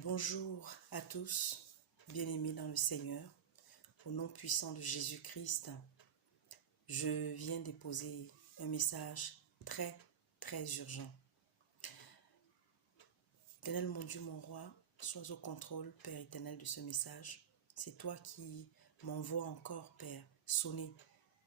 Bonjour à tous, bien-aimés dans le Seigneur. Au nom puissant de Jésus-Christ, je viens déposer un message très urgent. Éternel mon Dieu, mon roi, sois au contrôle, Père éternel, de ce message. C'est toi qui m'envoies encore, Père, sonner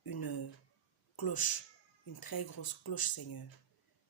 une cloche, une très grosse cloche, Seigneur.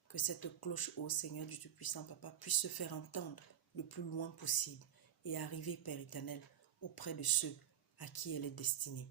Que cette cloche, ô Seigneur du Tout-Puissant, Papa, puisse se faire entendre le plus loin possible et arriver, Père éternel, auprès de ceux à qui elle est destinée.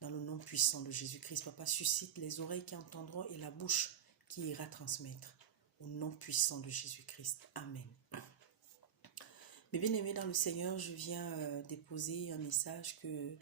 Dans le nom puissant de Jésus-Christ, Papa, suscite les oreilles qui entendront et la bouche qui ira transmettre. Au nom puissant de Jésus-Christ. Amen. Mes bien-aimés dans le Seigneur, je viens déposer un message que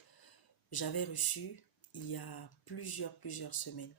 j'avais reçu il y a plusieurs semaines.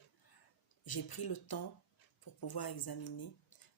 J'ai pris le temps pour pouvoir examiner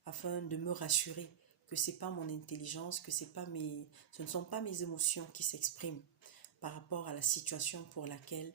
afin de me rassurer que ce n'est pas mon intelligence, que ce ne sont pas mes émotions qui s'expriment par rapport à la situation pour laquelle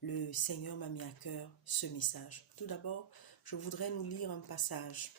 le Seigneur m'a mis à cœur ce message. Tout d'abord, je voudrais nous lire un passage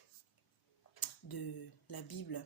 de la Bible.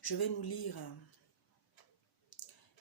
Je vais nous lire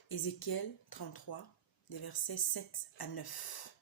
Ézéchiel 33, des versets 7 à 9.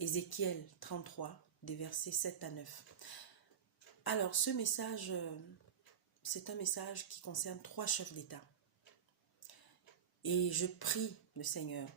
Ézéchiel 33, des versets 7 à 9. Alors, ce message, c'est un message qui concerne 3 chefs d'État. Et je prie le Seigneur,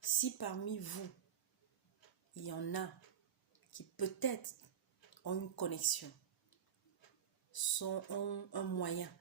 si parmi vous, il y en a qui peut-être ont une connexion, ont un moyen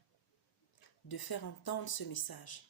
de faire entendre ce message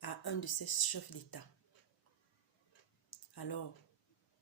à un de ces chefs d'État, alors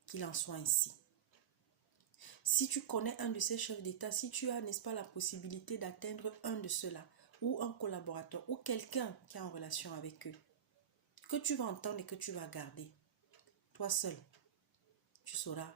qu'il en soit ainsi. Si tu connais un de ces chefs d'État, si tu as, n'est-ce pas, la possibilité d'atteindre un de ceux-là, ou un collaborateur, ou quelqu'un qui est en relation avec eux, que tu vas entendre et que tu vas garder, toi seul, tu sauras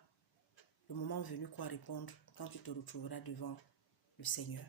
le moment venu quoi répondre quand tu te retrouveras devant le Seigneur.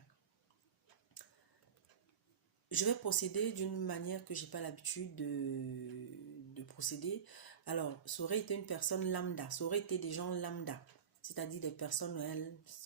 Je vais procéder d'une manière que je n'ai pas l'habitude de procéder. Alors, ça aurait été une personne lambda, ça aurait été des gens lambda, c'est-à-dire des personnes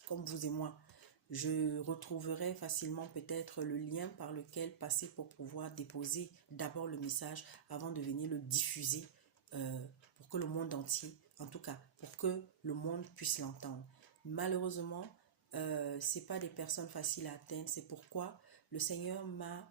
comme vous et moi. Je retrouverai facilement peut-être le lien par lequel passer pour pouvoir déposer d'abord le message avant de venir le diffuser pour que le monde entier, en tout cas, pour que le monde puisse l'entendre. Malheureusement, ce n'est pas des personnes faciles à atteindre, c'est pourquoi le Seigneur m'a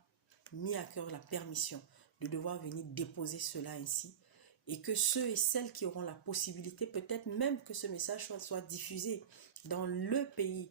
mis à cœur la permission de devoir venir déposer cela ainsi et que ceux et celles qui auront la possibilité, peut-être même que ce message soit diffusé dans le pays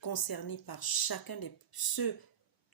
concerné par chacun de ceux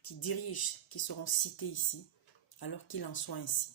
qui dirigent, qui seront cités ici, alors qu'il en soit ainsi.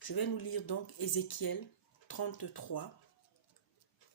Je vais nous lire donc Ézéchiel 33,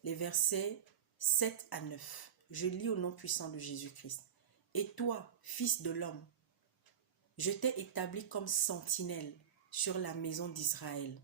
les versets 7 à 9. Je lis au nom puissant de Jésus-Christ. Et toi, fils de l'homme, je t'ai établi comme sentinelle sur la maison d'Israël.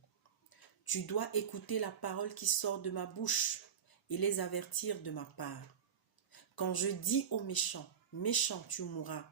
Tu dois écouter la parole qui sort de ma bouche et les avertir de ma part. Quand je dis au méchant, méchant tu mourras,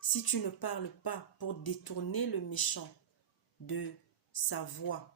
si tu ne parles pas pour détourner le méchant de sa voie,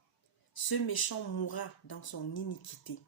ce méchant mourra dans son iniquité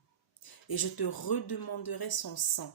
et je te redemanderai son sang.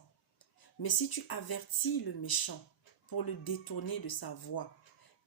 Mais si tu avertis le méchant pour le détourner de sa voie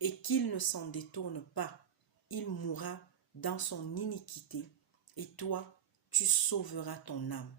et qu'il ne s'en détourne pas, il mourra dans son iniquité et toi, tu sauveras ton âme.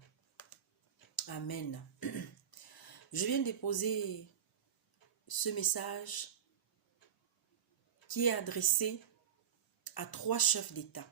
Amen. Je viens déposer ce message qui est adressé à 3 chefs d'État.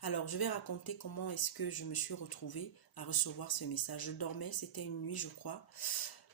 Alors, je vais raconter comment est-ce que je me suis retrouvée à recevoir ce message. Je dormais, c'était une nuit, je crois,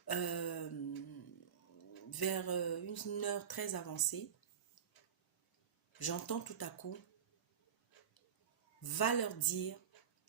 vers une heure très avancée. J'entends tout à coup, va leur dire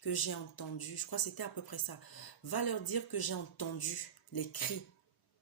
que j'ai entendu, je crois que c'était à peu près ça, va leur dire que j'ai entendu les cris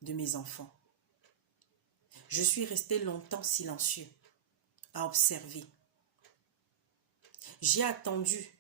de mes enfants. Je suis restée longtemps silencieux à observer. J'ai attendu.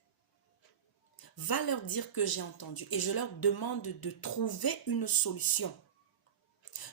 Va leur dire que j'ai entendu et je leur demande de trouver une solution.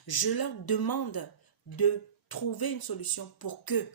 Je leur demande de trouver une solution pour que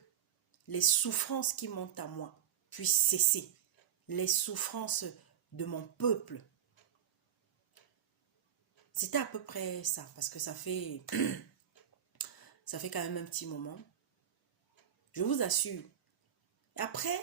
les souffrances qui montent à moi puissent cesser. Les souffrances de mon peuple. C'était à peu près ça, parce que ça fait, ça fait quand même un petit moment. Je vous assure. Et après,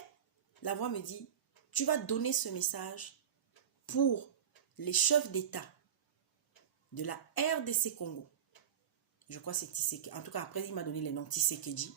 la voix me dit, tu vas donner ce message pour les chefs d'État de la RDC Congo. Je crois que c'est Tshisekedi. En tout cas, après, il m'a donné les noms Tshisekedi.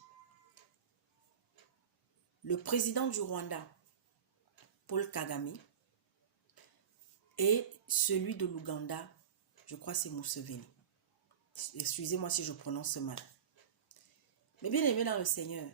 Le président du Rwanda, Paul Kagame. Et celui de l'Ouganda, je crois que c'est Museveni. Excusez-moi si je prononce mal. Mais bien aimé dans le Seigneur.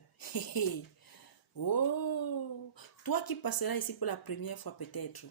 Oh, toi qui passeras ici pour la première fois peut-être.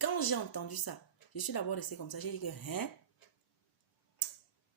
Quand j'ai entendu ça, je suis d'abord restée comme ça. J'ai dit que, hein?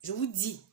Je vous dis,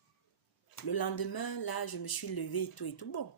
le lendemain, là, je me suis levée et tout bon.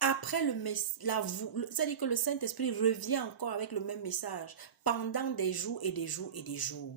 Après c'est-à-dire que le Saint-Esprit revient encore avec le même message pendant des jours et des jours et des jours.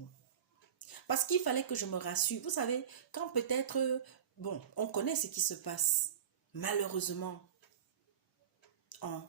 Parce qu'il fallait que je me rassure. Vous savez, quand peut-être, bon, on connaît ce qui se passe, malheureusement, en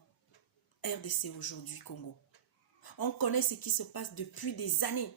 RDC aujourd'hui, Congo. On connaît ce qui se passe depuis des années.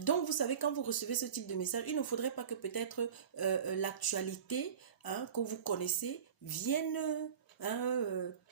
Donc, vous savez, quand vous recevez ce type de message, il ne faudrait pas que peut-être l'actualité que vous connaissez vienne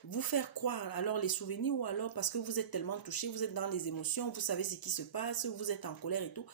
vous faire croire alors les souvenirs ou alors parce que vous êtes tellement touché, vous êtes dans les émotions, vous savez ce qui se passe, vous êtes en colère et tout,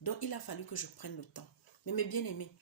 donc il a fallu que je prenne le temps. Mais mes bien-aimés,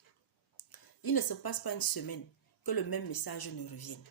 il ne se passe pas une semaine que le même message ne revienne.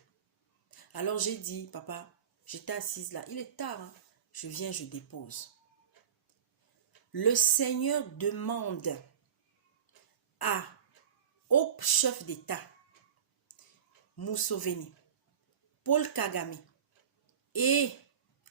Alors j'ai dit, papa, j'étais assise là, il est tard, hein? Je viens, je dépose. Le Seigneur demande au chef d'État, Museveni, Paul Kagame et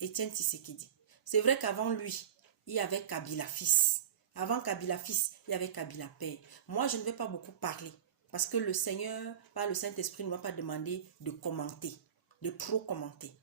Etienne Tshisekedi. C'est vrai qu'avant lui, il y avait Kabila fils. Avant Kabila fils, il y avait Kabila père. Moi, je ne vais pas beaucoup parler parce que le Seigneur, par le Saint-Esprit, ne m'a pas demandé de commenter, de trop commenter.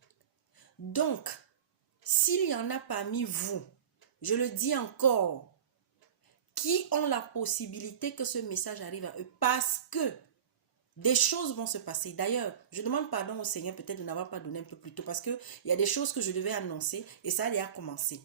Donc, s'il y en a parmi vous, je le dis encore, qui ont la possibilité que ce message arrive à eux parce que des choses vont se passer. D'ailleurs, je demande pardon au Seigneur peut-être de n'avoir pas donné un peu plus tôt parce qu'il y a des choses que je devais annoncer et ça allait à commencer.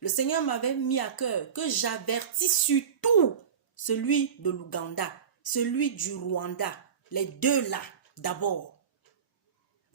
Le Seigneur m'avait mis à cœur que j'avertis surtout celui de l'Ouganda, celui du Rwanda, les deux là d'abord.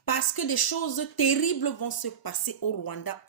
Parce que des choses terribles vont se passer au Rwanda,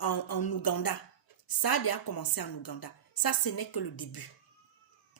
en Ouganda. Ça a déjà commencé en Ouganda. Ça, ce n'est que le début.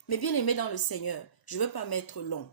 Mais bien aimé dans le Seigneur, je ne veux pas m'être long.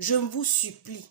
Je vous supplie.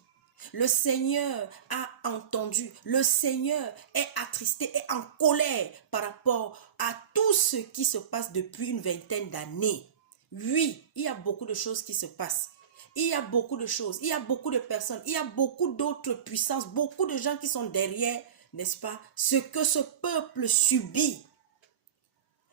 Le Seigneur a entendu. Le Seigneur est attristé et en colère par rapport à tout ce qui se passe depuis une vingtaine d'années. Oui, il y a beaucoup de choses qui se passent. Il y a beaucoup de choses, il y a beaucoup de personnes, il y a beaucoup d'autres puissances, beaucoup de gens qui sont derrière, n'est-ce pas, ce que ce peuple subit.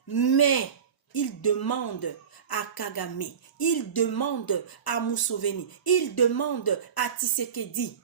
Mais il demande à Kagame, il demande à Museveni, il demande à Tshisekedi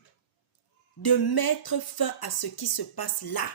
de mettre fin à ce qui se passe là,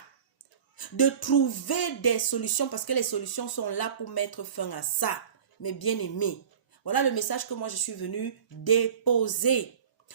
de trouver des solutions parce que les solutions sont là pour mettre fin à ça. Mes bien-aimés, voilà le message que moi je suis venue déposer.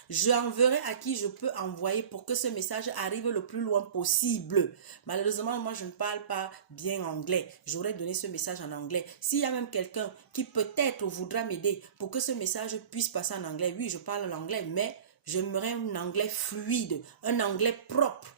J'enverrai à qui je peux envoyer pour que ce message arrive le plus loin possible. Malheureusement, moi je ne parle pas bien anglais. J'aurais donné ce message en anglais. S'il y a même quelqu'un qui peut-être voudra m'aider pour que ce message puisse passer en anglais, oui, je parle l'anglais, mais j'aimerais un anglais fluide, un anglais propre.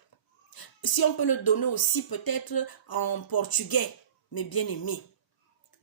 Si on peut le donner aussi peut-être en portugais, mes bien-aimés.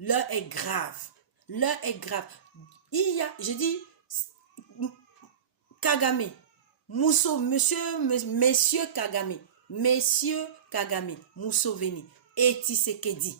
L'heure est grave. L'heure est grave. Il y a, je dis, Kagame, messieurs Kagame, Museveni et Tshisekedi.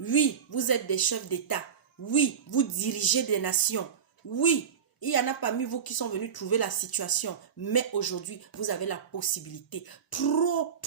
Oui, vous êtes des chefs d'État. Oui, vous dirigez des nations. Oui, il y en a parmi vous qui sont venus trouver la situation. Mais aujourd'hui, vous avez la possibilité. Trop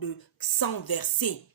de sang versé.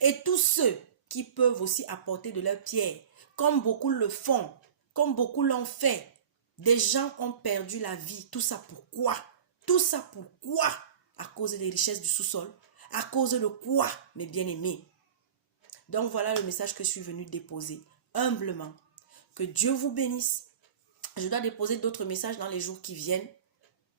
Et tous ceux qui peuvent aussi apporter de leur pierre, comme beaucoup le font, comme beaucoup l'ont fait. Des gens ont perdu la vie. Tout ça pourquoi? Tout ça pourquoi? À cause des richesses du sous-sol. À cause de quoi, mes bien-aimés? Donc voilà le message que je suis venue déposer. Humblement. Que Dieu vous bénisse. Je dois déposer d'autres messages dans les jours qui viennent.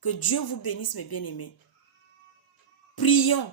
Que Dieu vous bénisse, mes bien-aimés. Prions.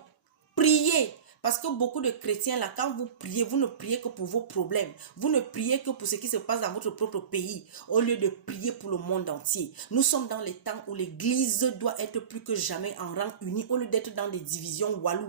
Priez. Parce que beaucoup de chrétiens, là, quand vous priez, vous ne priez que pour vos problèmes. Vous ne priez que pour ce qui se passe dans votre propre pays, au lieu de prier pour le monde entier. Nous sommes dans les temps où l'église doit être plus que jamais en rang uni, au lieu d'être dans des divisions walou,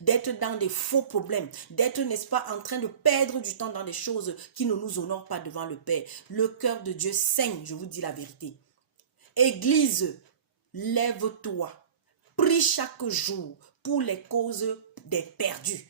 d'être dans des faux problèmes, d'être, n'est-ce pas, en train de perdre du temps dans des choses qui ne nous honorent pas devant le Père. Le cœur de Dieu saigne, je vous dis la vérité. Église, lève-toi. Prie chaque jour pour les causes des perdus,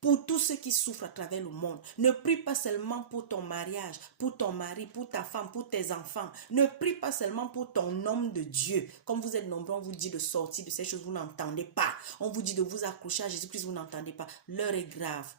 pour tous ceux qui souffrent à travers le monde. Ne prie pas seulement pour ton mariage, pour ton mari, pour ta femme, pour tes enfants. Ne prie pas seulement pour ton homme de Dieu. Comme vous êtes nombreux, on vous dit de sortir de ces choses, vous n'entendez pas. On vous dit de vous accrocher à Jésus-Christ, vous n'entendez pas. L'heure est grave.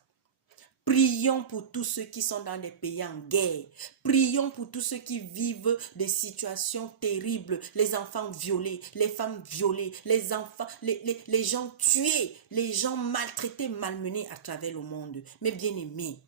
Prions pour tous ceux qui sont dans des pays en guerre. Prions pour tous ceux qui vivent des situations terribles. Les enfants violés, les femmes violées, les enfants, les gens tués, les gens maltraités, malmenés à travers le monde. Mais bien-aimé,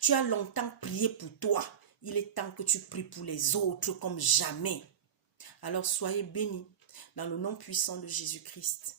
tu as longtemps prié pour toi. Il est temps que tu pries pour les autres comme jamais. Alors soyez bénis dans le nom puissant de Jésus-Christ.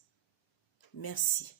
Merci.